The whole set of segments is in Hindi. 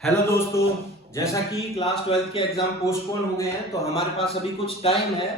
हेलो दोस्तों, जैसा कि क्लास 12 के एग्जाम पोस्टपोन हो गए हैं तो हमारे पास अभी कुछ टाइम है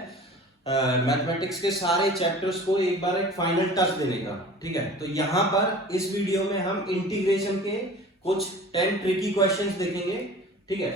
मैथमेटिक्स के सारे चैप्टर्स को एक बार एक फाइनल टच देने का। ठीक है, तो यहाँ पर इस वीडियो में हम इंटीग्रेशन के कुछ 10 ट्रिकी क्वेश्चंस देखेंगे। ठीक है,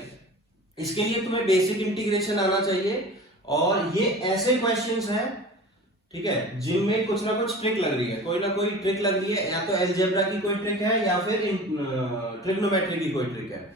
इसके लिए तुम्हें बेसिक इंटीग्रेशन आना चाहिए और ये ऐसे क्वेश्चंस हैं, ठीक है, जिनमें कुछ ना कुछ ट्रिक लग रही है, कोई ना कोई ट्रिक लग रही है, या तो अलजेब्रा की कोई ट्रिक है या फिर ट्रिग्नोमेट्री की कोई ट्रिक है।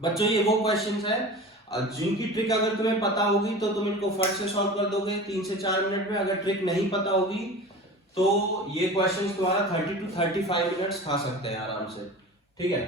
बच्चों ये वो क्वेश्चंस है जिनकी ट्रिक अगर तुम्हें पता होगी तो तुम इनको फट से सॉल्व कर दोगे 3 से 4 मिनट में। अगर ट्रिक नहीं पता होगी तो ये क्वेश्चंस तुम्हारा 30 to 35 मिनट्स खा सकते हैं आराम से। ठीक है,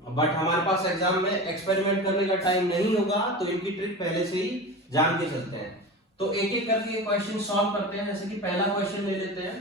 बट हमारे पास एग्जाम में एक्सपेरिमेंट करने का टाइम नहीं होगा तो इनकी ट्रिक पहले से ही जान के चलते हैं। तो एक एक करके क्वेश्चन सॉल्व करते हैं। जैसे कि पहला क्वेश्चन ले लेते हैं,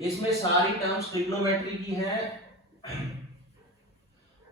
इसमें सारी टर्म्स ट्रिग्नोमेट्री की हैं,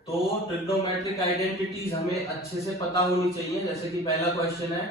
तो ट्रिग्नोमेट्रिक आइडेंटिटीज हमें अच्छे से पता होनी चाहिए। जैसे कि पहला क्वेश्चन है,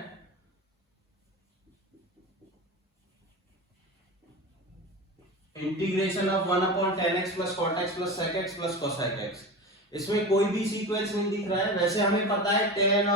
integration of 1/10x plus cot x plus sec x plus cosec x। इसमें कोई भी सीक्वेंस नहीं दिख रहा है। वैसे हमें पता है tan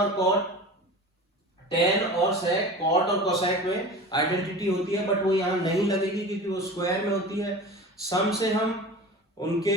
और sec, cot और cosec में आइडेंटिटी होती है, बट वो यहाँ नहीं लगेगी क्योंकि वो स्क्वायर में होती है। सम से हम उनके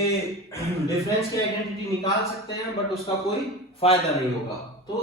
डिफरेंस की आइडेंटिटी निकाल सकते हैं, बट उसका कोई फायदा नहीं होगा। तो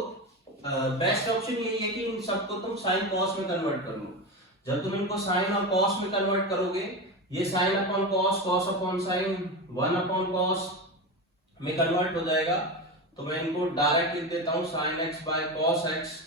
बेस्ट ऑप्शन यही है कि इन सबको तुम साइन कॉस में कन्वर्ट कर लो। जब तुम इनको साइन और कॉस में कन्वर्ट करोगे, ये sine upon cos, cos upon sine, 1 upon cos में कन्वर्ट हो जाएगा। तो मैं इनको डायरेक्ट लिख देता हूं, sine x by cos x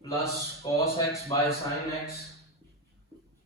plus cos x by sine x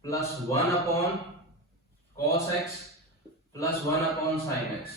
plus 1 upon cos x plus 1 upon sine x.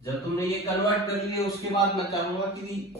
जब तुमने ये कन्वर्ट कर लिए उसके बाद मैं चाहूंगा कि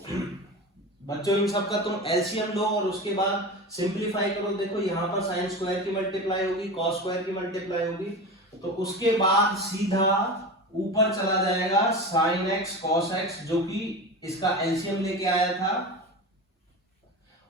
बच्चों इन सब का तुम एलसीएम लो और उसके बाद सिंपलीफाई करो। देखो यहाँ पर साइन स्क्वायर की मल्टीप्लाई होगी, कॉस स्क्वायर की मल्टीप्लाई होगी, तो उसके बाद सीधा ऊपर चला जाएगा साइन एक्स कॉस एक्स, जो कि इसका एलसीएम लेके आया था,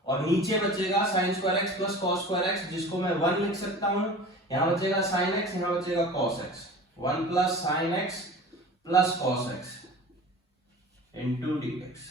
और नीचे बचेगा sine square x plus cos square x, जिसको मैं 1 लिख सकता हूं। यहां बचेगा साइन एक्स, यहां बचेगा cos x, 1 plus sine x plus cos x into dx.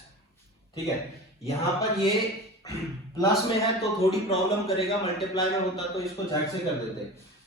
ठीक है, यहां पर ये प्लस में है तो थोड़ी प्रॉब्लम करेगा, मल्टीप्लाई में होता तो इसको झट से कर देते।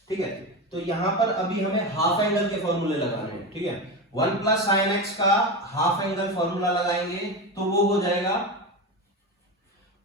ठीक है, तो यहां पर अभी हमें हाफ एंगल के फॉर्मूले लगाने हैं। ठीक है, 1 प्लस साइन एक्स का हाफ एंगल फॉर्मूला लगाएंगे तो वो हो जाएगा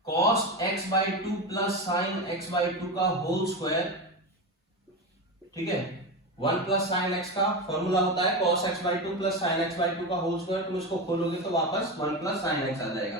cos x by 2 plus sine x by 2 का होल स्क्वायर। ठीक है, 1 प्लस साइन x का फॉर्मूला होता है cos x by 2 plus sine x by 2 का होल स्क्वायर। तुम इसको खोलोगे तो वापस 1 प्लस साइन x आ जाएगा,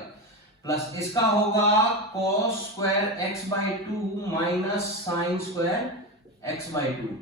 प्लस इसका होगा cos square x by 2 minus sine square x by 2।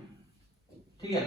ठीक है,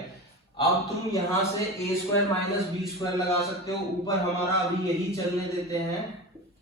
अब तुम यहां से a square minus b square लगा सकते हो। ऊपर हमारा अभी यही चलने देते हैं,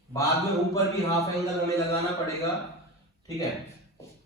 बाद में ऊपर भी हाफ एंगल हमें लगाना पड़ेगा। ठीक है,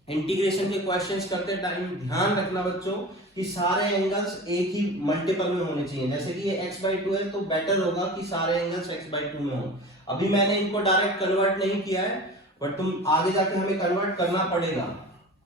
इंटीग्रेशन के क्वेश्चंस करते टाइम ध्यान रखना बच्चों कि सारे एंगल्स एक ही मल्टीपल में होने चाहिए। जैसे कि ये x बाई 2 है तो बेटर होगा कि सारे एंगल्स x बाई 2 में हो। अभी मैंने इनको डायरेक्ट कन्वर्ट नहीं किया है, बट तुम आगे जाके हमें कन्वर्ट करना पड़ेगा।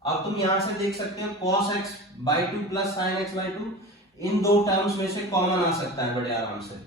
अब तुम यहां से देख सकते हो cos x by 2 plus sine x by 2, इन दो टर्म्स में से कॉमन आ सकता है बड़े आराम से।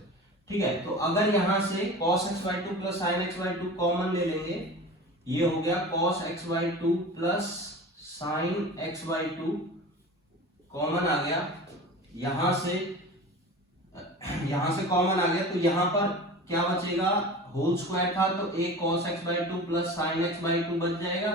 ठीक है, तो अगर यहां से cos x by 2 plus sine x by 2 common ले लेंगे, ये हो गया cos x by 2 plus sine x by 2 common आ गया। यहां से कॉमन आ गया तो यहां पर क्या बचेगा, होल स्क्वायर था तो एक cos x by 2 plus sine x by 2 बच जाएगा,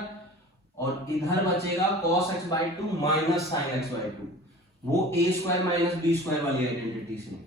और इधर बचेगा cos x by 2 minus sine x by 2, वो a square minus b square वाली आइडेंटिटी से।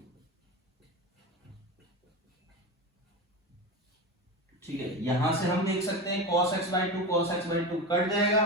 ठीक है, यहां से हम देख सकते हैं cos x by 2 cos x by 2 cut जाएगा,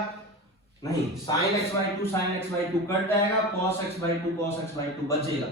नहीं sin x by 2 sin x by 2 cut जाएगा, cos x by 2 cos x by 2 बचेगा।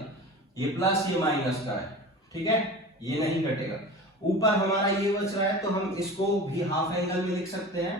ये प्लस ये माइनस का है, ठीक है, ये नहीं कटेगा। ऊपर हमारा ये बच रहा है तो हम इसको भी हाफ एंगल में लिख सकते हैं,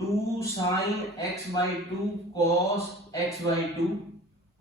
2 sin x by 2 cos x by 2,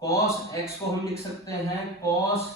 cos x को हम लिख सकते हैं cos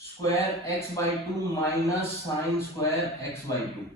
square x by 2 minus sine square x by 2।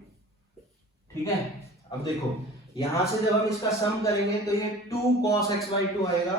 ठीक है, अब देखो यहां से जब हम इसका सम करेंगे तो ये 2 cos x बाई 2 आएगा,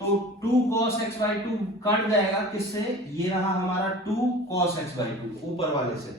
तो 2 cos x by 2 कट जाएगा किससे, ये रहा हमारा 2 cos x by 2 ऊपर वाले से,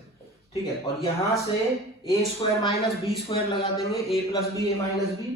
ठीक है। और यहां से a square minus b square लगा देंगे, a plus b a minus b,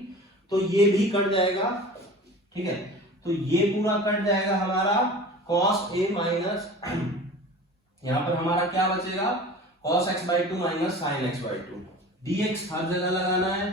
तो ये भी कट जाएगा, ठीक है। तो ये पूरा कट जाएगा हमारा cos a माइनस, यहां पर हमारा क्या बचेगा, cos x by 2 minus sin x by 2, dx हर जगह लगाना है।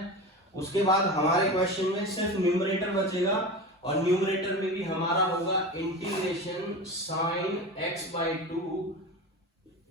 उसके बाद हमारे क्वेश्चन में सिर्फ न्यूमरेटर बचेगा, और न्यूमरेटर में भी हमारा होगा integration sin x by 2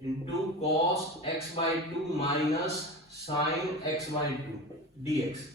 into cos x by 2 minus sin x by 2 dx।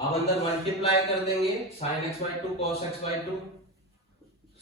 अब अंदर मल्टीप्लाई कर देंगे, sin x by 2 cos x by 2,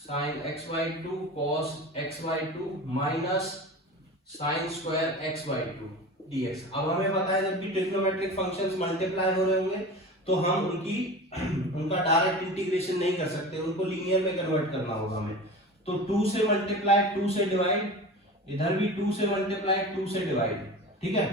sin x by 2 cos x by 2 minus sin square x by 2 dx। अब हमें पता है जब भी ट्रिग्नोमेट्रिक फंक्शंस मल्टीप्लाई हो रहे होंगे तो हम उनका डायरेक्ट इंटीग्रेशन नहीं कर सकते, उनको लीनियर में कन्वर्ट करना होगा हमें। तो 2 से मल्टीप्लाई 2 से डिवाइड, इधर भी 2 से मल्टीप्लाई 2 से डिवाइड, ठीक है।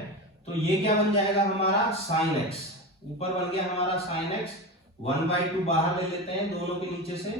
तो ये क्या बन जाएगा हमारा sin x, ऊपर बन गया हमारा sin x, 1/2 बाहर ले लेते हैं दोनों के नीचे से,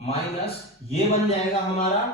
माइनस ये बन जाएगा हमारा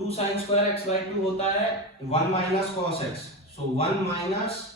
2 sin स्क्वायर x by 2 होता है 1 माइनस cos x, सो 1 माइनस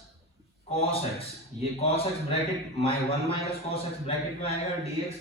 cos x, ये cos x bracket 1 minus cos x bracket में आएगा dx।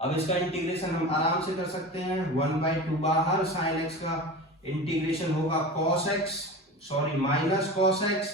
अब इसका इंटीग्रेशन हम आराम से कर सकते हैं, 1/2 बाहर, sin x का इंटीग्रेशन होगा cos x, sorry minus cos x,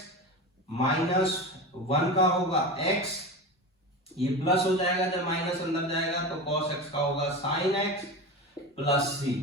minus 1 का होगा x, ये प्लस हो जाएगा जब माइनस अंदर जाएगा, तो cos x का होगा sin x प्लस c,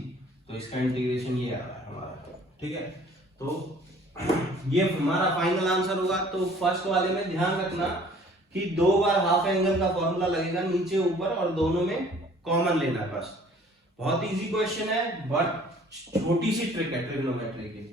तो इसका इंटीग्रेशन ये आ रहा है हमारा, ठीक है। तो ये हमारा फाइनल आंसर होगा। तो फर्स्ट वाले में ध्यान रखना कि 2 बार हाफ एंगल का फॉर्मूला लगेगा, नीचे ऊपर, और दोनों में कॉमन लेना है बस। बहुत इजी क्वेश्चन है, बट छोटी सी ट्रिक है ट्रिग्नोमेट्री की,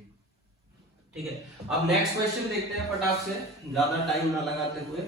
ठीक है। अब नेक्स्ट क्वेश्चन देखते हैं फटाक से, ज्यादा टाइम ना लगाते हुए।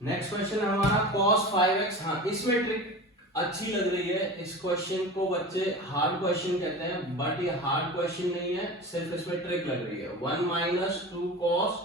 नेक्स्ट क्वेश्चन है हमारा cos 5x। हाँ, इसमें ट्रिक अच्छी लग रही है, इस क्वेश्चन को बच्चे हार्ड क्वेश्चन कहते हैं, बट ये हार्ड क्वेश्चन नहीं है, सिर्फ इसमें ट्रिक लग रही है। 1 माइनस 2 cos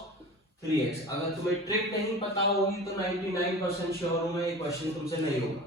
3x, अगर तुम्हें ट्रिक नहीं पता होगी तो 99% श्योर हूं मैं ये क्वेश्चन तुमसे नहीं होगा,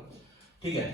ठीक है।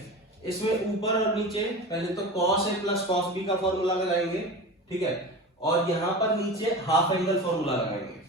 इसमें ऊपर और नीचे पहले तो cos a plus cos b का फॉर्मूला लगाएंगे, ठीक है, और यहां पर नीचे हाफ एंगल फॉर्मूला लगाएंगे,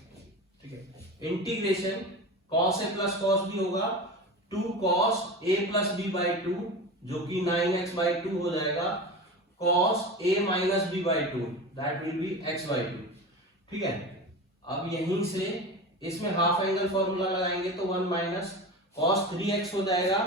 ठीक है। Integration cos a plus cos b होगा 2 cos a plus b by 2, जो कि 9x by 2 हो जाएगा, cos a minus b by 2, that will be x by 2, ठीक है। अब यहीं से इसमें हाफ एंगल फॉर्मूला लगाएंगे तो 1 माइनस cos 3x हो जाएगा,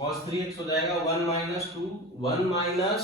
cos 3x हो जाएगा 1 minus 2, 1 minus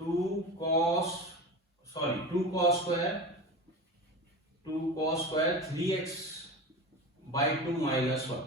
2 cos square 2 cos square 3x by 2 minus 1,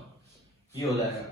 ये हो जाएगा।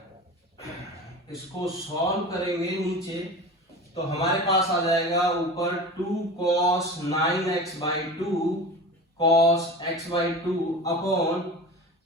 इसको सॉल्व करेंगे नीचे तो हमारे पास आ जाएगा ऊपर 2 cos 9x by 2 cos x by 2 upon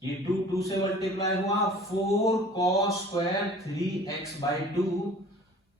ये 2 से मल्टीप्लाई हुआ 4 cos square 3x by 2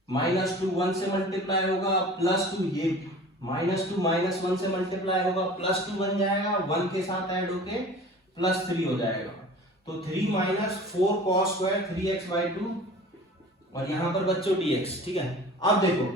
minus 2 1 से मल्टीप्लाई होगा प्लस 2, ये -2 -1 से मल्टीप्लाई होगा +2 बन जाएगा, 1 के साथ ऐड होके +3 हो जाएगा। तो 3 minus 4 cos square 3x by 2, और यहां पर बच्चों dx, ठीक है। अब देखो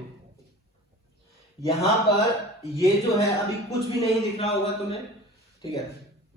यहां पर ये जो है अभी कुछ भी नहीं दिख रहा होगा तुम्हें, ठीक है,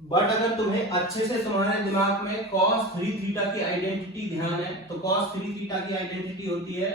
बट अगर तुम्हें अच्छे से तुम्हारे दिमाग में cos 3 थीटा की आइडेंटिटी ध्यान है, तो cos 3 थीटा की आइडेंटिटी होती है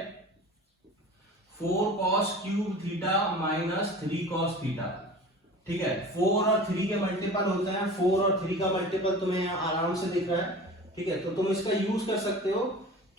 4 cos cube theta minus 3 cos theta, ठीक है। 4 और 3 के मल्टीपल होते हैं, 4 और 3 का मल्टीपल तुम्हें यहाँ आराम से दिख रहा है, ठीक है। तो तुम इसका यूज कर सकते हो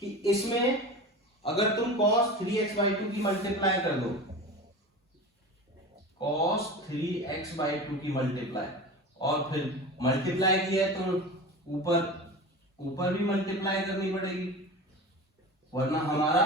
कि इसमें अगर तुम cos 3x by 2 की मल्टीप्लाई कर दो, cos 3x by 2 की मल्टीप्लाई, और फिर मल्टीप्लाई किया है तो ऊपर भी मल्टीप्लाई करनी पड़ेगी, वरना हमारा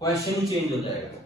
क्वेश्चन ही चेंज हो जाएगा,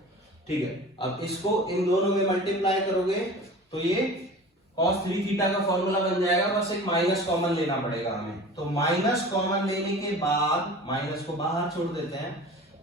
ठीक है। अब इसको इन दोनों में मल्टीप्लाई करोगे तो ये cos 3 थीटा का फॉर्मूला बन जाएगा, बस एक माइनस कॉमन लेना पड़ेगा हमें। तो माइनस कॉमन लेने के बाद, माइनस को बाहर छोड़ देते हैं,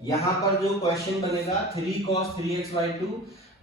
यहाँ पर जो क्वेश्चन बनेगा 3 cos 3x/2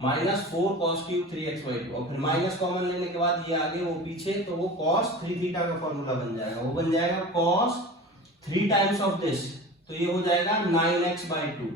minus 4 cos cube 3x/2 और फिर माइनस कॉमन लेने के बाद ये आगे वो पीछे, तो वो cos 3 थीटा का फॉर्मूला बन जाएगा, वो बन जाएगा cos 3 टाइम्स ऑफ दिस, तो ये हो जाएगा 9x/2।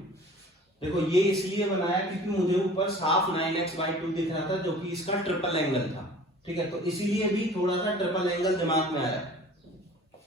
देखो ये इसलिए बनाया क्योंकि मुझे ऊपर साफ 9x/2 दिख रहा था जो कि इसका ट्रिपल एंगल था, ठीक है, तो इसीलिए भी थोड़ा सा ट्रिपल एंगल दिमाग में आया,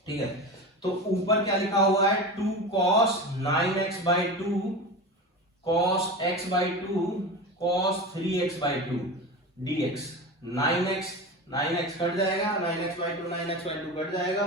ठीक है। तो ऊपर क्या लिखा हुआ है 2 cos 9x/2 cos x/2 cos 3x/2 dx। 9x cut जाएगा, 9x/2 कट जाएगा,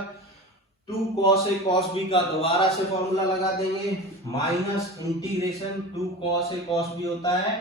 2 cos a cos b का दोबारा से फॉर्मूला लगा देंगे, minus integration 2 cos a cos b होता है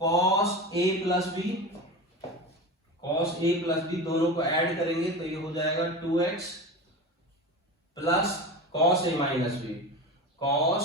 cos a प्लस b, दोनों को ऐड करेंगे तो ये हो जाएगा 2x plus cos a minus b, cos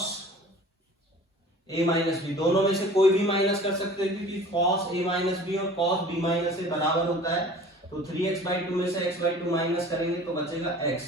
a minus b, दोनों में से कोई भी माइनस कर सकते हैं क्योंकि cos a माइनस बी और cos b माइनस a बराबर होता है, तो 3x/2 में से x/2 माइनस करेंगे तो बचेगा x।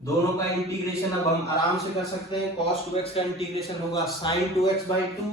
दोनों का इंटीग्रेशन अब हम आराम से कर सकते हैं, cos 2x का इंटीग्रेशन होगा sin 2x/2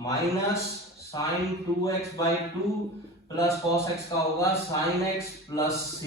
minus sin 2x/2 plus cos x का होगा sin x प्लस c,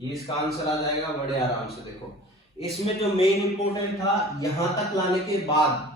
ये इसका आंसर आ जाएगा बड़े आराम से। देखो इसमें जो मेन इंपॉर्टेंट था यहां तक लाने के बाद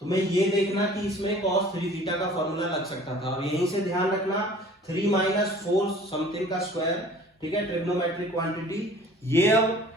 तुम्हें ये देखना कि इसमें cos 3 थीटा का फॉर्मूला लग सकता था, अब यहीं से ध्यान रखना 3 - 4 समथिंग का स्क्वायर, ठीक है, ट्रिग्नोमेट्रिक क्वांटिटी, ये अब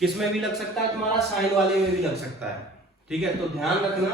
किस में भी लग सकता है, तुम्हारा साइन वाले में भी लग सकता है, ठीक है, तो ध्यान रखना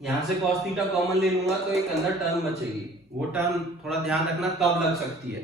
यहां से cos थीटा कॉमन ले लूंगा तो एक अंदर टर्म बचेगी, वो टर्म थोड़ा ध्यान रखना कब लग सकती है,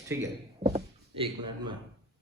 ठीक है, एक मिनट में,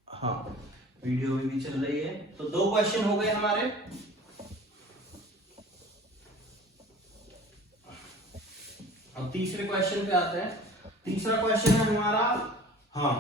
हाँ वीडियो भी चल रही है। तो 2 क्वेश्चन हो गए हमारे। अब तीसरे क्वेश्चन पे आते हैं। तीसरा क्वेश्चन है हमारा, हाँ,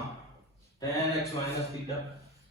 tan x माइनस थीटा।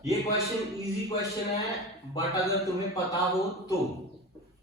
ये क्वेश्चन इजी क्वेश्चन है, बट अगर तुम्हें पता हो तो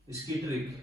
इसकी ट्रिक,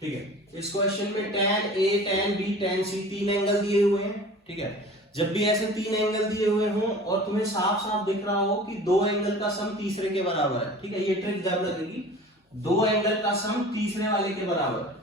ठीक है। इस क्वेश्चन में tan A, tan B, tan C 3 angle दिए हुए हैं, ठीक है। जब भी ऐसे 3 एंगल दिए हुए हों और तुम्हें साफ साफ दिख रहा हो कि 2 एंगल का सम तीसरे के बराबर है, ठीक है, ये ट्रिक जब लगेगी 2 एंगल का सम तीसरे वाले के बराबर है,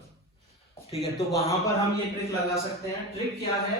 ठीक है, तो वहां पर हम ये ट्रिक लगा सकते हैं। ट्रिक क्या है?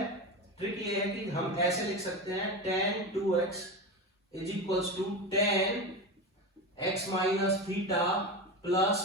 ट्रिक ये है कि हम ऐसे लिख सकते हैं tan 2x is equals to tan x minus theta plus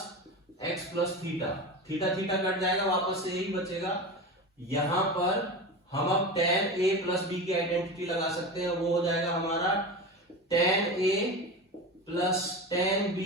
x plus theta, theta theta cut जाएगा, वापस से यही बचेगा। यहां पर हम अब tan a प्लस b की आइडेंटिटी लगा सकते हैं, वो हो जाएगा हमारा tan a plus tan b,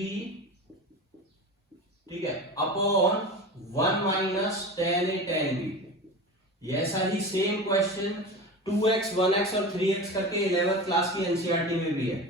ठीक है, upon 1 minus tan a tan b। ये ऐसा ही सेम क्वेश्चन 2x 1x और 3x करके 11th क्लास की एनसीईआरटी में भी है,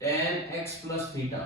tan x प्लस थीटा।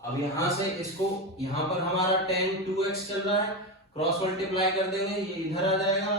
अब यहां से इसको, यहां पर हमारा tan 2x चल रहा है, क्रॉस मल्टीप्लाई कर देंगे, ये इधर आ जाएगा,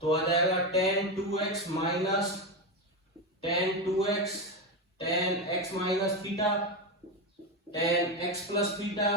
तो आ जाएगा tan 2x minus tan 2x tan x minus theta tan x plus theta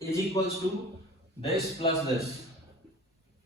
is equals to this plus this,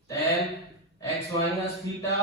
tan x minus theta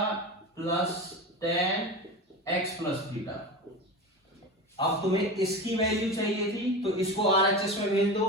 plus tan x plus theta. अब तुम्हें इसकी वैल्यू चाहिए थी तो इसको RHS में भेज दो,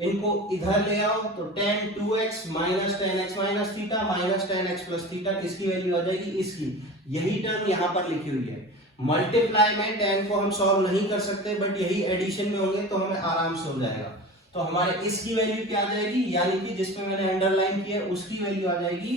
इनको इधर ले आओ, तो tan 2x minus tan x minus theta minus tan x plus theta, किसकी वैल्यू आ जाएगी? इसकी। यही टर्म यहाँ पर लिखी हुई है। मल्टीप्लाई में tan को हम सॉल्व नहीं कर सकते, बट यही एडिशन में होंगे तो हमें आराम से हो जाएगा। तो हमारे इसकी वैल्यू क्या आ जाएगी, यानी कि जिसमें मैंने अंडरलाइन किया उसकी वैल्यू आ जाएगी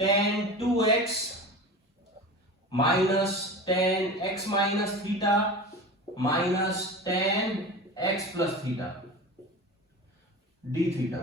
tan 2x minus tan x minus theta minus tan x plus theta D theta,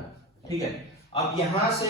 ठीक है। अब यहां से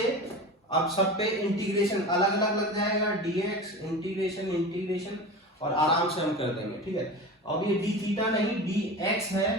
अब सब पे इंटीग्रेशन अलग अलग लग जाएगा, dx इंटीग्रेशन इंटीग्रेशन, और आराम से हम कर देंगे, ठीक है। अब ये डी थीटा नहीं dx है,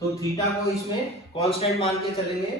तो थीटा को इसमें कांस्टेंट मान के चलेंगे,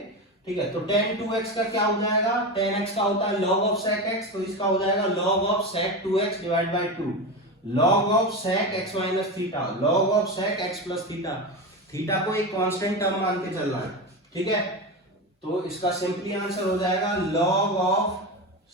ठीक है। तो tan 2x का क्या हो जाएगा, tan x का होता है log of sec x, तो इसका हो जाएगा log of sec 2x divide by 2, log of sec x minus theta, log of sec x plus theta. Theta को एक कांस्टेंट टर्म मान के चलना है, ठीक है। तो इसका सिंपली आंसर हो जाएगा log of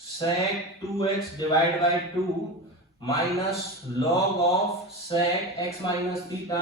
sec 2x divide by 2 minus log of sec x minus theta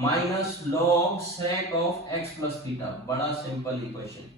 minus log sec of x plus theta. बड़ा सिंपल इक्वेशन,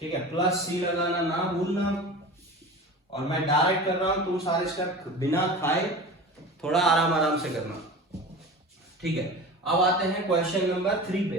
ठीक है। प्लस सी लगाना ना भूलना, और मैं डायरेक्ट कर रहा हूं, तुम सारे स्टेप बिना खाए थोड़ा आराम से करना, ठीक है। अब आते हैं क्वेश्चन नंबर 3 पे।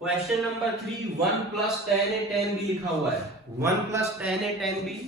Question number 3 1 plus tan A tan B लिखा हुआ है। 1 plus tan A tan B,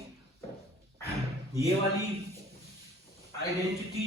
ये वाली आइडेंटिटी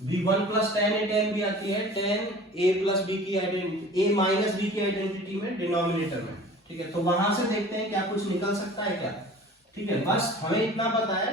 भी 1 plus tan A tan B आती है टेन ए प्लस बी की आइडेंटिटी, ए माइनस बी की आइडेंटिटी में डिनोमिनेटर में, ठीक है। तो वहां से देखते हैं क्या कुछ निकल सकता है क्या, ठीक है। बस हमें इतना पता है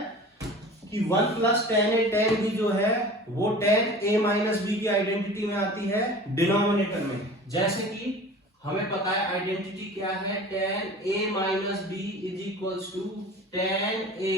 कि 1 plus tan A tan B जो है वो टेन ए माइनस बी की आइडेंटिटी में आती है डिनोमिनेटर में। जैसे कि हमें पता है आइडेंटिटी क्या है, tan A minus B is equals to tan A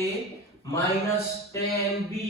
minus tan B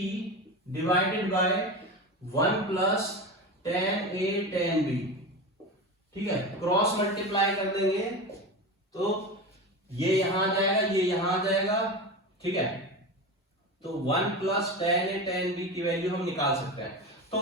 divided by 1 plus tan A tan B, ठीक है। क्रॉस मल्टीप्लाई कर देंगे तो ये यहां आ जाएगा, ये यहां आ जाएगा, ठीक है। तो 1 plus tan A tan B की वैल्यू हम निकाल सकते हैं। तो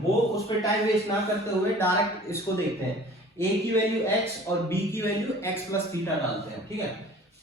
वो उस पर टाइम वेस्ट ना करते हुए डायरेक्ट इसको देखते हैं। a की वैल्यू x और b की वैल्यू x प्लस थीटा डालते हैं, ठीक है।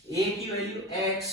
a की value x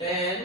ten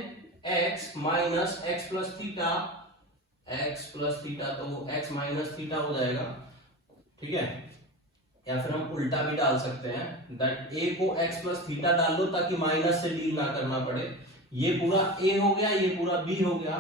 x minus x plus theta, तो x माइनस थीटा हो जाएगा, ठीक है। या फिर हम उल्टा भी डाल सकते हैं, दैट a को x प्लस थीटा डाल दो ताकि माइनस से डील ना करना पड़े। ये पूरा a हो गया, ये पूरा b हो गया।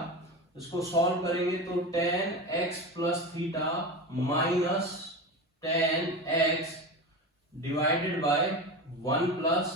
इसको सॉल्व करेंगे तो ten x plus theta minus ten x divided by 1 plus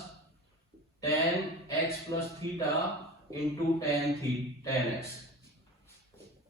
ten x plus theta into ten x।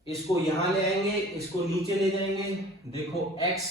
इसको यहां ले आएंगे, इसको नीचे ले जाएंगे, देखो x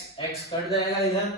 कट जाएगा इधर,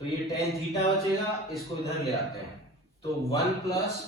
तो ये टेन थीटा बचेगा, इसको इधर ले आते हैं तो 1 plus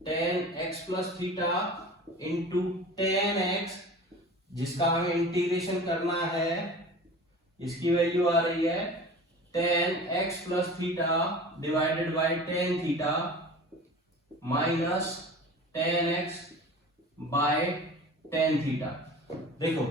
ten x plus theta into ten x, जिसका हमें इंटीग्रेशन करना है, इसकी वैल्यू आ रही है ten x plus theta divided by tan theta minus ten x by tan theta. देखो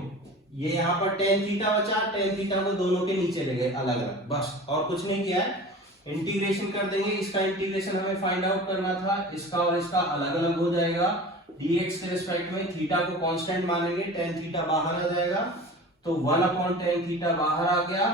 ये यहां पर टेन थीटा बचा, टेन थीटा को दोनों के नीचे ले गए अलग अलग, बस और कुछ नहीं किया है। इंटीग्रेशन कर देंगे, इसका इंटीग्रेशन हमें फाइंड आउट करना था, इसका और इसका अलग अलग हो जाएगा। dx के रिस्पेक्ट में थीटा को कांस्टेंट मानेंगे, टेन थीटा बाहर आ जाएगा, तो 1 अपॉन टेन थीटा बाहर आ गया।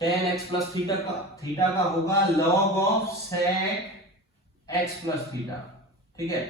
टेन एक्स प्लस थीटा का होगा log of sec x plus theta, ठीक है,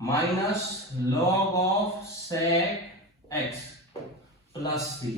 minus log of sec x plus थी।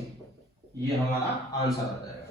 ये हमारा आंसर आ जाएगा।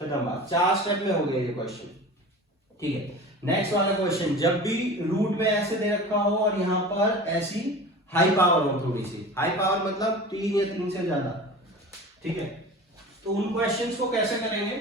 खत्म बात, 4 स्टेप में हो गया ये क्वेश्चन, ठीक है। नेक्स्ट वाला क्वेश्चन, जब भी रूट में ऐसे दे रखा हो और यहां पर ऐसी हाई पावर हो, थोड़ी सी हाई पावर मतलब 3 या 3 से ज्यादा, ठीक है, तो उन क्वेश्चंस को कैसे करेंगे।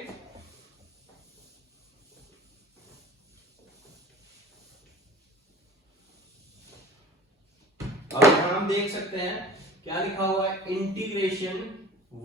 अब यहां हम देख सकते हैं क्या लिखा हुआ है, इंटीग्रेशन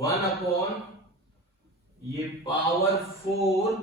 1 अपॉन ये पावर 4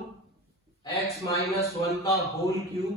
x माइनस 1 का होल क्यूब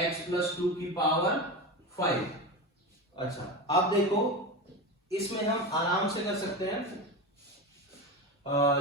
x प्लस 2 की पावर 5। अच्छा अब देखो इसमें हम आराम से कर सकते हैं,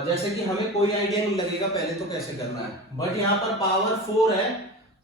जैसे कि हमें कोई आइडिया नहीं लगेगा पहले तो कैसे करना है, बट यहाँ पर पावर 4 है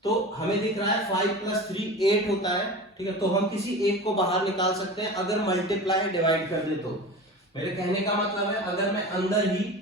तो हमें दिख रहा है 5 प्लस 3 8 होता है, ठीक है। तो हम किसी एक को बाहर निकाल सकते हैं अगर मल्टीप्लाई डिवाइड कर दे तो। मेरे कहने का मतलब है अगर मैं अंदर ही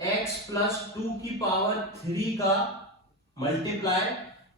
x प्लस 2 की पावर 3 का मल्टीप्लाई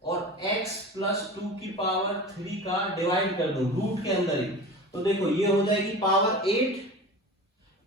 और x प्लस 2 की पावर 3 का डिवाइड कर दूं रूट के अंदर ही, तो देखो ये हो जाएगी पावर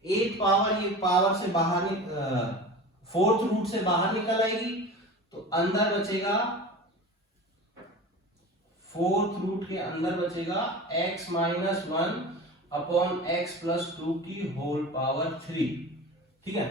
8 पावर, ये पावर से बाहर फोर्थ रूट से बाहर निकल आएगी, तो अंदर बचेगा फोर्थ रूट के अंदर बचेगा x minus 1 upon x plus 2 की होल पावर 3, ठीक है।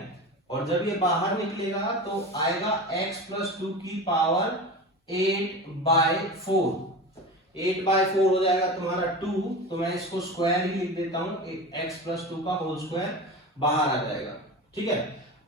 और जब ये बाहर निकलेगा तो आएगा x प्लस 2 की पावर 8/4, 8/4 हो जाएगा तुम्हारा 2, तो मैं इसको स्क्वायर ही लिख देता हूं, x प्लस 2 का होल स्क्वायर बाहर आ जाएगा, ठीक है।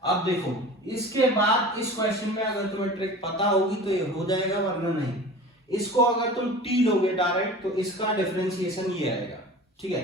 अब देखो इसके बाद इस क्वेश्चन में अगर तुम्हें ट्रिक पता होगी तो ये हो जाएगा, वरना नहीं। इसको अगर तुम t लोगे डायरेक्ट तो इसका डिफरेंशिएशन ये आएगा, ठीक है।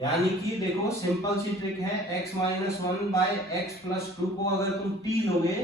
यानी कि देखो सिंपल सी ट्रिक है, x minus one by x plus to को अगर तुम t लोगे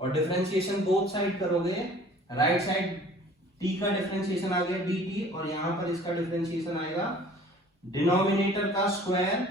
और डिफरेंशिएशन बोथ साइड करोगे, राइट साइड t का डिफरेंशिएशन आ गया dt और यहां पर इसका डिफरेंशिएशन आएगा डिनोमिनेटर का स्क्वायर,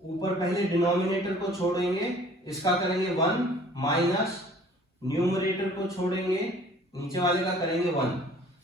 ऊपर पहले डिनोमिनेटर को छोड़ेंगे, इसका करेंगे 1 माइनस न्यूमरेटर को छोड़ेंगे, नीचे वाले का करेंगे 1,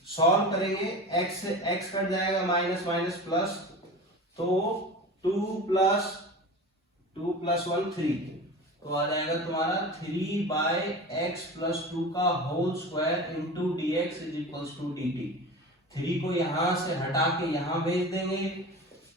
सॉल्व करेंगे, x से x कट जाएगा, माइनस माइनस प्लस, तो 2 प्लस 1 3, तो आ जाएगा तुम्हारा 3 बाय एक्स प्लस टू का whole square into d x is equals to d t. 3 को यहां से हटा के यहां भेज देंगे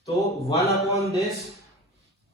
तो 1 अपॉन दिस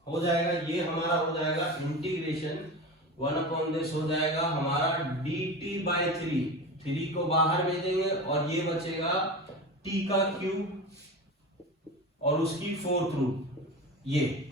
हो जाएगा, ये हमारा हो जाएगा इंटीग्रेशन, 1 अपॉन दिस हो जाएगा हमारा dt बाय 3 को बाहर भेजेंगे और ये बचेगा t का क्यूब और उसकी 4th रूट, ये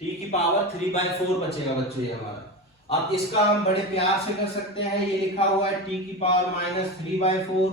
t की पावर 3/4 बचेगा बच्चों ये हमारा। अब इसका हम बड़े प्यार से कर सकते हैं, ये लिखा हुआ है t की पावर माइनस 3/4,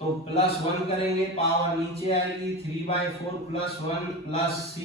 तो प्लस 1 करेंगे, पावर नीचे आएगी 3/4 प्लस 1 प्लस c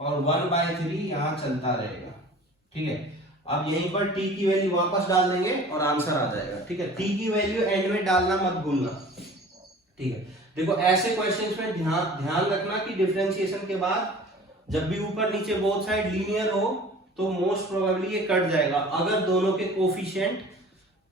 और 1/3 यहां चलता रहेगा। ठीक है, अब यहीं पर t की वैल्यू वापस डाल देंगे और आंसर आ जाएगा। ठीक है, t की वैल्यू एंड में डालना मत भूलना। ठीक है, देखो ऐसे क्वेश्चंस में ध्यान रखना कि डिफरेंशिएशन के बाद जब भी ऊपर नीचे बोथ साइड लीनियर हो तो मोस्ट प्रोबेबली ये कट जाएगा, अगर दोनों के कोफिशिएंट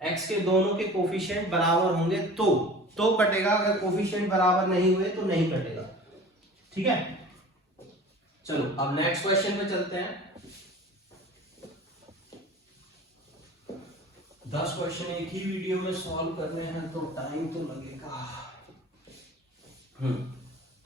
x के दोनों के कोफिशिएंट बराबर होंगे तो कटेगा, अगर कोफिशिएंट बराबर नहीं हुए तो नहीं कटेगा। ठीक है, चलो अब नेक्स्ट क्वेश्चन पे चलते हैं। 10 क्वेश्चन एक ही वीडियो में सॉल्व करने हैं तो टाइम तो लगेगा।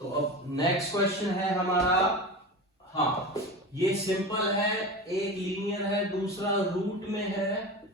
तो अब नेक्स्ट क्वेश्चन है हमारा, हाँ ये सिंपल है, एक लीनियर है दूसरा रूट में है,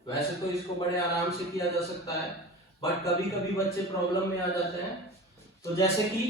वैसे तो इसको बड़े आराम से किया जा सकता है बट कभी कभी बच्चे प्रॉब्लम में आ जाते हैं। तो जैसे कि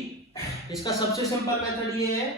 इसका सबसे सिंपल मेथड ये है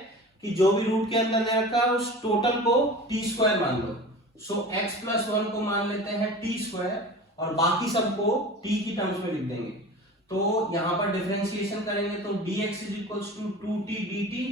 कि जो भी रूट के अंदर दे रखा है उस टोटल को टी स्क्वायर मान लो, सो x प्लस 1 को मान लेते हैं टी स्क्वायर और बाकी सबको t की टर्म्स में लिख देंगे। तो यहां पर डिफरेंशिएशन करेंगे तो dx is equals to 2t dt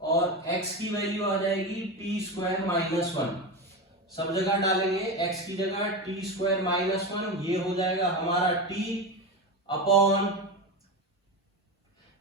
और x की वैल्यू आ जाएगी टी स्क्वायर माइनस 1, सब जगह डालेंगे x की जगह टी स्क्वायर माइनस 1, ये हो जाएगा हमारा t अपॉन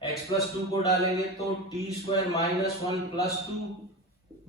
x प्लस 2 को डालेंगे तो T square minus 1 plus 2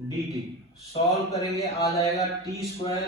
dt, solve करेंगे आ जाएगा T square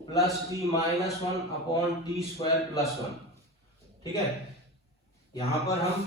plus T minus 1 upon T square plus 1। ठीक है, यहां पर हम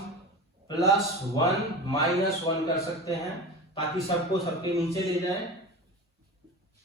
प्लस 1 माइनस 1 कर सकते हैं ताकि सबको सबके नीचे ले जाएं,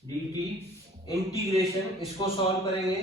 dt इंटीग्रेशन, इसको सॉल्व करेंगे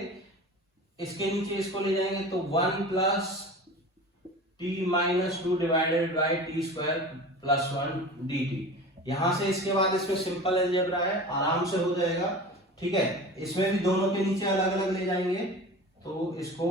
इसके नीचे इसको ले जाएंगे तो 1 plus T minus 2 divided by T square plus 1 dt। यहां से इसके बाद इसमें सिंपल अलजेब्रा है, आराम से हो जाएगा। ठीक है, इसमें भी दोनों के नीचे अलग अलग ले जाएंगे तो इसको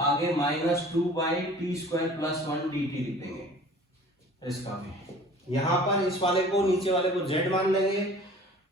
आगे minus 2 by T square plus 1 dt लिख देंगे। इसका भी यहां पर इस वाले को नीचे वाले को z मान लेंगे,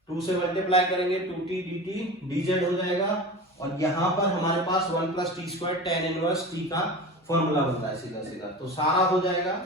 2 से मल्टीप्लाई करेंगे 2t dt dz हो जाएगा और यहां पर हमारे पास 1 plus T square tan inverse t का फॉर्मूला बनता है सीधा सीधा, तो सारा हो जाएगा।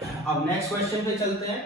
अब नेक्स्ट क्वेश्चन पे चलते हैं।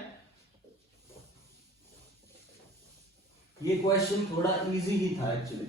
ये क्वेश्चन थोड़ा इजी ही था एक्चुअली।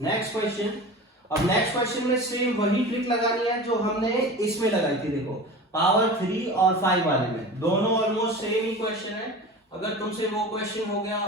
नेक्स्ट क्वेश्चन, अब नेक्स्ट क्वेश्चन में सेम वही ट्रिक लगानी है जो हमने इसमें लगाई थी। देखो पावर 3 और 5 वाले में दोनों ऑलमोस्ट सेम ही क्वेश्चन है, अगर तुमसे वो क्वेश्चन हो गया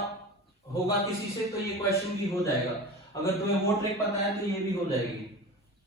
होगा किसी से तो ये क्वेश्चन भी हो जाएगा, अगर तुम्हें वो ट्रिक पता है तो ये भी हो जाएगी।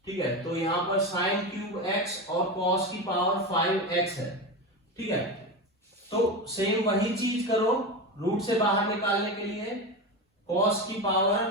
ठीक है, तो यहाँ पर साइन क्यूब x और कॉस की पावर 5x है। ठीक है, तो सेम वही चीज करो, रूट से बाहर निकालने के लिए कॉस की पावर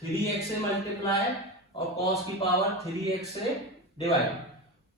3x से मल्टीप्लाई और कॉस की पावर 3x से डिवाइड,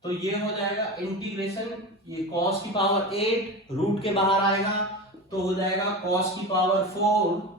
तो ये हो जाएगा इंटीग्रेशन, ये कॉस की पावर 8 रूट के बाहर आएगा तो हो जाएगा कॉस की पावर 4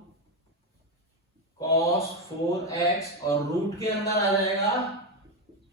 cos 4x और रूट के अंदर आ जाएगा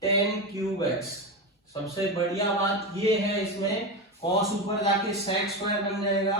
10 क्यूब x। सबसे बढ़िया बात ये है इसमें cos ऊपर जाके sec स्क्वायर बन जाएगा,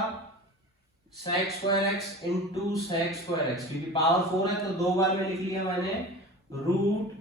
sec square x into sec square x, क्योंकि पावर 4 है तो 2 बार में लिख लिया मैंने, रूट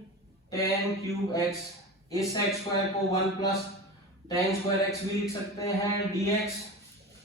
10 क्यूब x, इस sec स्क्वायर को 1 प्लस tan स्क्वायर x भी लिख सकते हैं dx,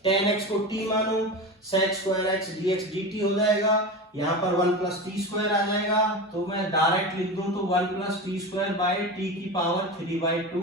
tan x को t मानो, sec square x dx dt हो जाएगा। यहाँ पर 1 प्लस टी स्क्वायर आ जाएगा, तो मैं डायरेक्ट लिख दूं तो 1 plus T square by T की पावर 3/2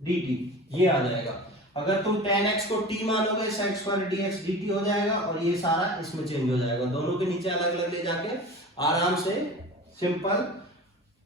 dt ये आ जाएगा। अगर तुम tan x को t मानोगे sec स्क्वायर dx dt हो जाएगा, और ये सारा इसमें चेंज हो जाएगा। दोनों के नीचे अलग अलग ले जाके आराम से simple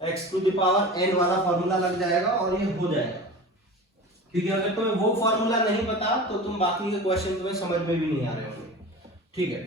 x to the power n वाला फॉर्मूला लग जाएगा और ये हो जाएगा। क्योंकि अगर तुम्हें वो फॉर्मूला नहीं पता तो तुम बाकी के क्वेश्चन तुम्हें समझ में भी नहीं आ रहे होंगे। ठीक है,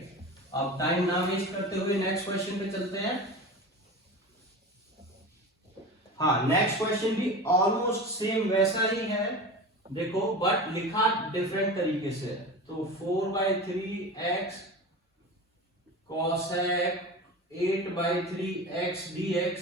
अब टाइम ना वेस्ट करते हुए नेक्स्ट क्वेश्चन पे चलते हैं। हाँ, नेक्स्ट क्वेश्चन भी ऑलमोस्ट सेम वैसा ही है, देखो, बट लिखा डिफरेंट तरीके से। तो 4/3x cosec 8/3x dx,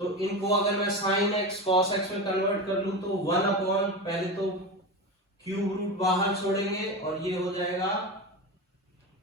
तो इनको अगर मैं sin x cos x में कन्वर्ट कर लूं तो 1 अपॉन, पहले तो क्यूब रूट बाहर छोड़ेंगे और ये हो जाएगा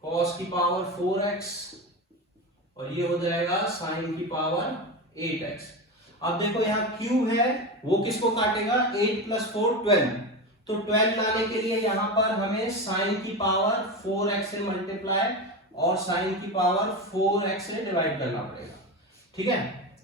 cos की पावर 4x और ये हो जाएगा sin की पावर 8x। अब देखो यहाँ क्यूब है, वो किसको काटेगा, 8 प्लस 4 12, तो 12 लाने के लिए यहाँ पर हमें sin की पावर 4x से मल्टीप्लाई और sin की पावर 4x से डिवाइड करना पड़ेगा। ठीक है,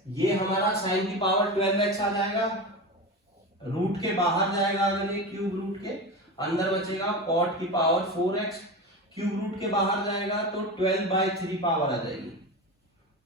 ये हमारा sin की पावर 12x आ जाएगा, रूट के बाहर जाएगा, अगर ये क्यूब रूट के अंदर बचेगा cot की पावर 4x, क्यूब रूट के बाहर जाएगा तो 12/3 पावर आ जाएगी,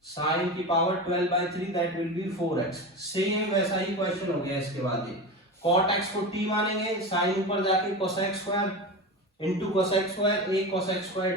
sin की power 12/3 that will be 4x। Same वैसा ही क्वेश्चन हो गया। इसके बाद ये cot x को t मानेंगे, sin ऊपर जाके cosec square into cosec square, एक cosec स्क्वायर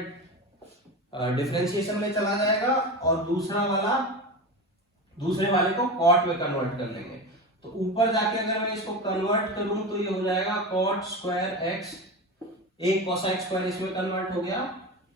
डिफरेंशिएशन में चला जाएगा और दूसरे वाले को cot में कन्वर्ट कर लेंगे। तो ऊपर जाके अगर मैं इसको कन्वर्ट करूं तो ये हो जाएगा cot स्क्वायर x, एक cosec स्क्वायर इसमें कन्वर्ट हो गया,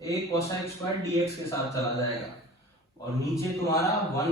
एक cosec स्क्वायर dx के साथ चला जाएगा, और नीचे तुम्हारा 1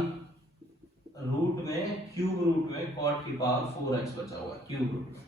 रूट में, क्यूब रूट में cot की पावर 4x बचा हुआ है क्यूब रूट में।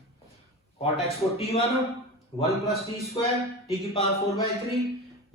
cot x को t मानो, 1 प्लस टी स्क्वायर t की पावर 4/3,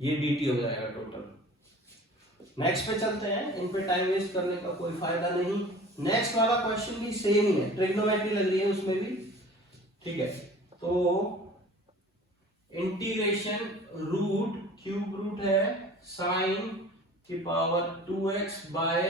ये dt हो जाएगा टोटल। नेक्स्ट पे चलते हैं, इन पे टाइम वेस्ट करने का कोई फायदा नहीं। नेक्स्ट वाला क्वेश्चन भी सेम ही है, ट्रिग्नोमेट्री लग रही है उसमें भी। ठीक है, तो इंटीग्रेशन रूट, क्यूब रूट है साइन की पावर 2x बाय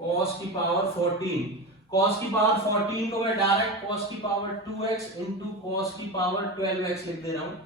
cos की पावर 14। cos की पावर 14 को मैं डायरेक्ट cos की पावर 2x इंटू cos की पावर 12x लिख दे रहा हूं,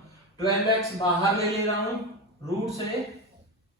12x बाहर ले रहा हूं रूट से।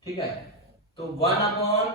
ठीक है, तो 1 अपॉन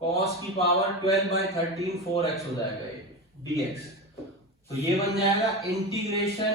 cos की पावर 12/13 4x हो जाएगा ये dx। तो ये बन जाएगा integration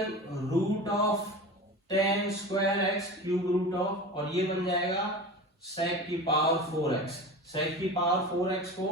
root of tan square x cube root of, और ये बन जाएगा sec की पावर 4x। sec की पावर 4x को,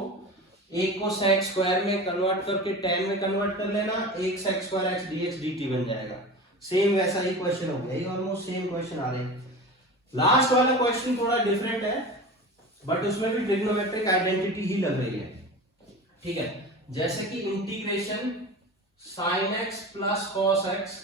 एक को sec स्क्वायर में कन्वर्ट करके tan में कन्वर्ट कर लेना, एक sec square x dx dt बन जाएगा। सेम वैसा ही क्वेश्चन हो गया, ये ऑलमोस्ट सेम क्वेश्चन आ रहे हैं। लास्ट वाला क्वेश्चन थोड़ा डिफरेंट है, बट उसमें भी ट्रिग्नोमेट्रिक आइडेंटिटी ही लग रही है। ठीक है, जैसे कि integration sin x plus cos x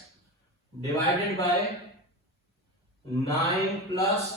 divided by 9 plus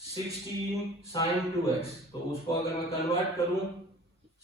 16 sin 2x, तो उसको अगर मैं कन्वर्ट करूं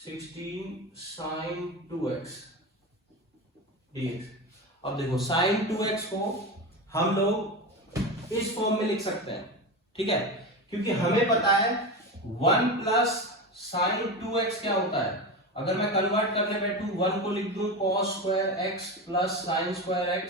16 sin 2x dx। अब देखो sin 2x को हम लोग इस फॉर्म में लिख सकते हैं। ठीक है, क्योंकि हमें पता है 1 प्लस sin 2x क्या होता है। अगर मैं कन्वर्ट करने बैठूं 1 को लिख दूं cos square x plus sin square x,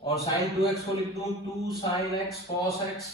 और sin 2x को लिख दूं 2 sin x cos x,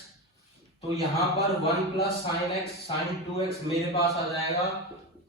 तो यहां पर 1 plus sin x sin 2x मेरे पास आ जाएगा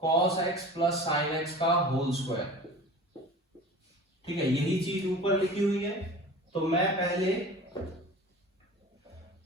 cos x plus sin x का होल स्क्वायर। ठीक है, यही चीज ऊपर लिखी हुई है। तो मैं पहले,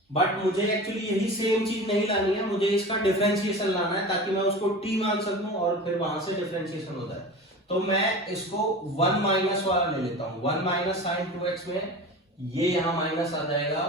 बट मुझे एक्चुअली यही सेम चीज नहीं लानी है, मुझे इसका डिफरेंशिएशन लाना है ताकि मैं उसको t मान सकूं और फिर वहां से डिफरेंशिएशन होता है। तो मैं इसको 1 माइनस वाला ले लेता हूं, 1 माइनस sin 2x में ये यहां माइनस आ जाएगा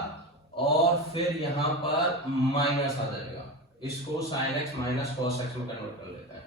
और फिर यहां पर माइनस आ जाएगा। इसको sin x minus cos x में कन्वर्ट कर लेते हैं,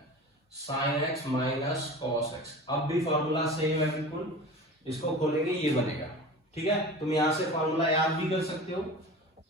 sin x minus cos x। अब भी फॉर्मूला सेम है बिल्कुल, इसको खोलेंगे ये बनेगा। ठीक है, तुम यहां से फॉर्मूला याद भी कर सकते हो।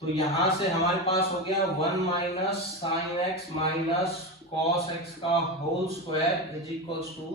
तो यहां से हमारे पास हो गया 1 minus sin x minus cos x का whole square is equals to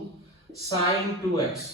sin 2x,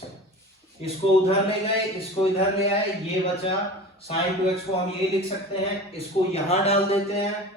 इसको उधर ले गए, इसको इधर ले आए, ये बचा sin 2x को हम ये लिख सकते हैं, इसको यहां डाल देते हैं,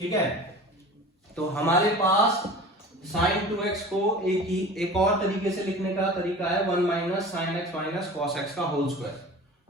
ठीक है। तो हमारे पास sin 2x को एक और तरीके से लिखने का तरीका है 1 minus sin x minus cos x का होल स्क्वायर,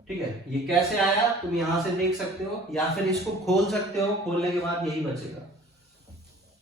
ठीक है। ये कैसे आया तुम यहां से देख सकते हो, या फिर इसको खोल सकते हो, खोलने के बाद यही बचेगा,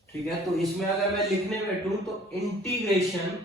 ठीक है। तो इसमें अगर मैं लिखने बैठूं तो इंटीग्रेशन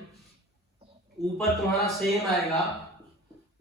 ऊपर तुम्हारा सेम आएगा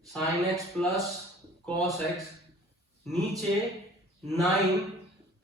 sin x plus cos x, नीचे 9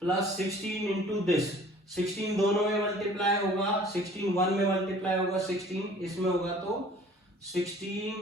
प्लस 16 इंटू दिस, 16 दोनों में मल्टीप्लाई होगा, 16 1 में मल्टीप्लाई होगा, 16 इसमें होगा, तो 16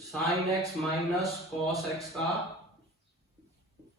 sin x minus cos x का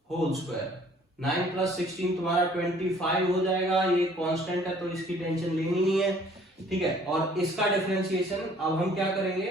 होल स्क्वायर। 9 प्लस 16 तुम्हारा 25 हो जाएगा, ये कांस्टेंट है तो इसकी टेंशन लेनी नहीं है, ठीक है। और इसका डिफरेंशिएशन अब हम क्या करेंगे,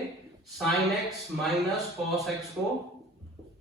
sin x minus cos x को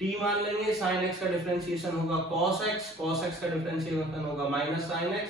t मान लेंगे, sin x का डिफरेंशिएशन होगा cos x का डिफरेंशिएशन होगा माइनस sin x,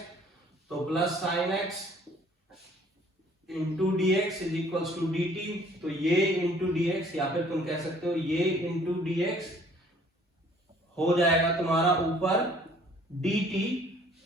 तो plus sin x into dx is equals to dt, तो ये इंटू dx या फिर तुम कह सकते हो ये इंटू dx हो जाएगा तुम्हारा ऊपर dt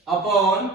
अपॉन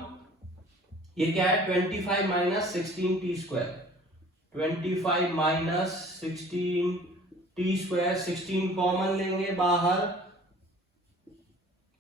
ये क्या है 25 minus 16 T square, 25 minus 16 T square, 16 common लेंगे बाहर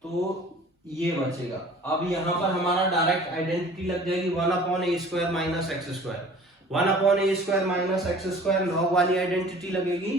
तो ये बचेगा। अब यहां पर हमारा डायरेक्ट आइडेंटिटी लग जाएगी 1 upon a square minus x square, 1 upon a square minus x square log वाली आइडेंटिटी लगेगी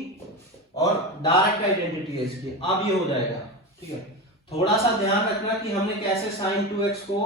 और डायरेक्ट आइडेंटिटी है इसकी। अब ये हो जाएगा, ठीक है। थोड़ा सा ध्यान रखना कि हमने कैसे sin 2x को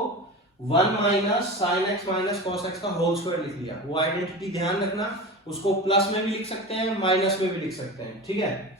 1 minus sin x minus cos x का होल स्क्वायर लिख लिया, वो आइडेंटिटी ध्यान रखना, उसको प्लस में भी लिख सकते हैं माइनस में भी लिख सकते हैं, ठीक है।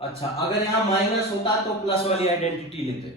अच्छा अगर यहाँ माइनस होता तो प्लस वाली आइडेंटिटी लेते,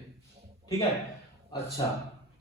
ठीक है। अच्छा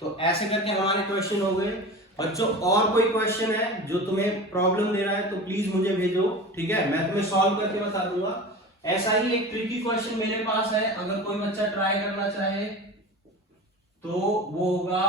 तो ऐसे करके हमारे क्वेश्चन हो गए। बच्चों और कोई क्वेश्चन है जो तुम्हें प्रॉब्लम दे रहा है तो प्लीज मुझे भेजो, ठीक है, मैं तुम्हें सॉल्व करके बता दूंगा। ऐसा ही एक ट्रिकी क्वेश्चन मेरे पास है, अगर कोई बच्चा ट्राई करना चाहे तो वो होगा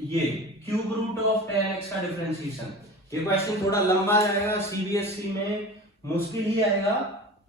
ये क्यूब रूट ऑफ 10x का डिफरेंशिएशन। ये क्वेश्चन थोड़ा लंबा जाएगा, सीबीएसई में मुश्किल ही आएगा,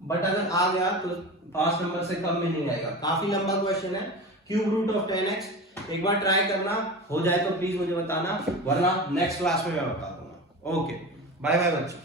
बट अगर आ गया तो 5 नंबर से कम में नहीं आएगा, काफी लंबा क्वेश्चन है। क्यूब रूट ऑफ 10x एक बार ट्राई करना, हो जाए तो प्लीज मुझे बताना, वरना नेक्स्ट क्लास में मैं बता दूंगा। ओके बाय बाय बच्चों।